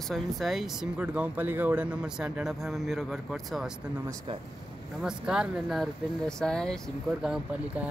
समिन साई सिमकोट गाउँपालिका वडा नम्बर 7 डाँडाफामा मेरो घर पर्छ। हस्त नमस्कार। नमस्कार, मेरो नाम रुपेन्द्र साई, सिमकोट गाउँपालिका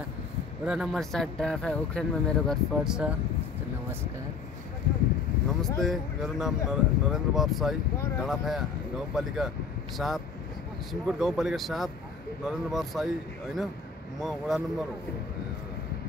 वडा नम्बर 7 डाँडाफा उक्रेनमा मेरो घर पर्छ। नमस्कार। नमस्ते, मेरो नाम नरेन्द्र बाबु साई, डाँडाफा गाउँपालिका 7 सिमकोट गाउँपालिका 7 नरेन्द्र बाबु साई होइन। म वडा नम्बर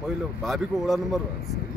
पहिलो भाबीको वडा नम्बर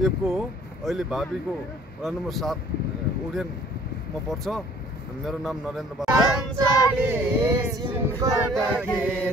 1 को हो। अहिले भाबीको वडा नम्बर 7 उक्रेन म पर्छ। मेरो नाम नरेन्द्र बाबु।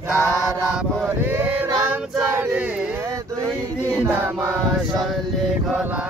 धारा परे रामचढे 2 दिनमा सल्ले खोला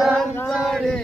रामचढे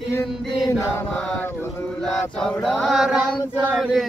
3 दिनमा ठुला चौडा रामचढे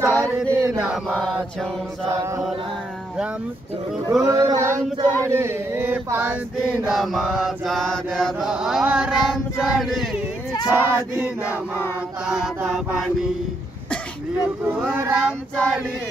4 दिनमा छौसा खोला रामचढे 5 दिनमा जाद्या रामचढे 6 दिनमा ताता पानी रामचढे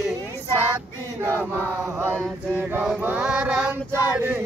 7 दिनमा हल्चे गाउँमा रामचढे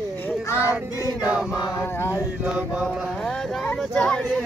8 दिनमा रामचढे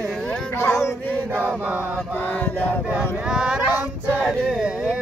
9 दिनमा पाला रामचढे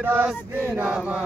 10 दिनमा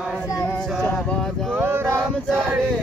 रामचढे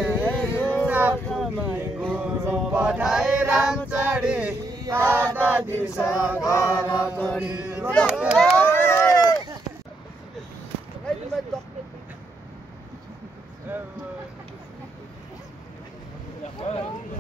पठाए रामचढे आधा दिशा घर चढी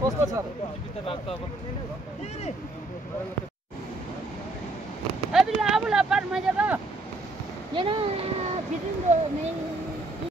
कस्तो छ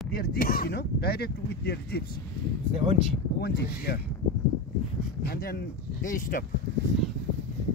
their jeeps, direct with their jeeps. Their own jeep. One jeep, yeah. And then they stop.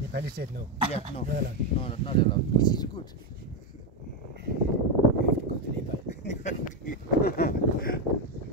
The police said no. Yeah, no. Not allowed. No, not allowed. Which is good.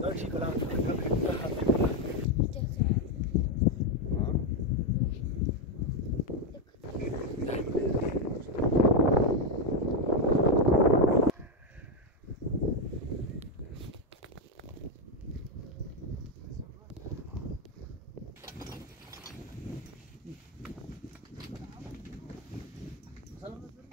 Don't you go down